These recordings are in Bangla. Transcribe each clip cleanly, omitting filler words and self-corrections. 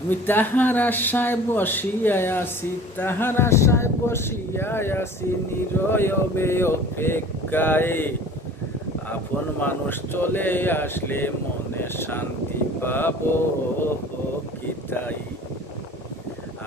আমি তাহার আশায় বসিয়ায় আছি, তাহার আশায় বসিয়ায় আছি, নিরয়বে অপেক্ষায়। আপন মানুষ চলে আসলে মনে শান্তি পাবো, কি তাই?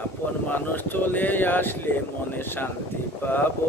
আপন মানুষ চলে আসলে মনে শান্তি পাবো,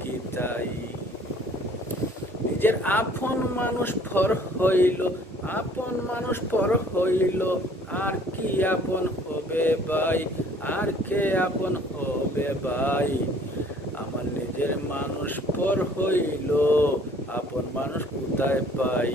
কি তাই? নিজের আপন মানুষ পর হইল, আপন মানুষ পর হইল, আর কি আপন হবে ভাই? আর কে আপন হবে ভাই? আমার নিজের মানুষ পর হইল, আপন মানুষ কোথায় পাই?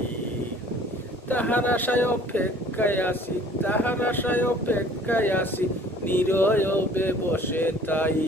তাহার আশায় অপেক্ষায় আছি, তাহার আশায় অপেক্ষায় আছি, নীরবে বসে তাই।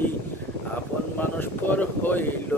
আপন মানুষ পর হইল,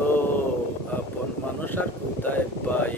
আপন মানুষ আর কোথায় পাই?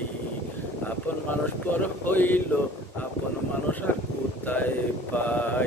আপন মানুষ পর হইল, আপন মানুষ আর কোথায় পাই?